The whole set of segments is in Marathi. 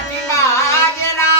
पाठिंबा गेला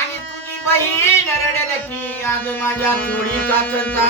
आणि तुझी बहीण रडेल की आज माझ्या चोळी काचचा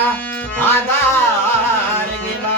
आधार गेला.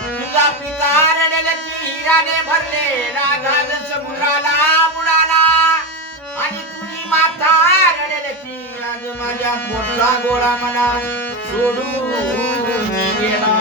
तुझा पिता रडेल की हिराने भरलेला गाज समुद्राला बुडाला आणि तुझी माता रडेल की आज माझ्या पोटचा गोळा मला सोडून गेला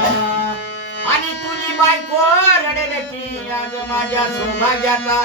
आणि तुझी बायको रडेल की आज माझ्या सौभाग्याचा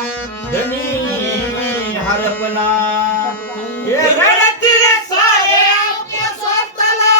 धनी हरपला. हे रडतील सारे आपल्या स्वार्थाला,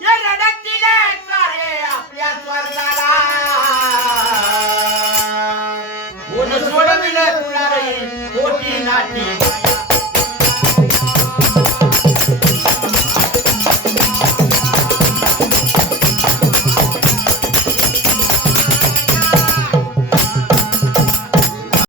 हे रडतील सारे आपल्या स्वार्थाला. कोण सोडविलं तुला रे पोटी नाटी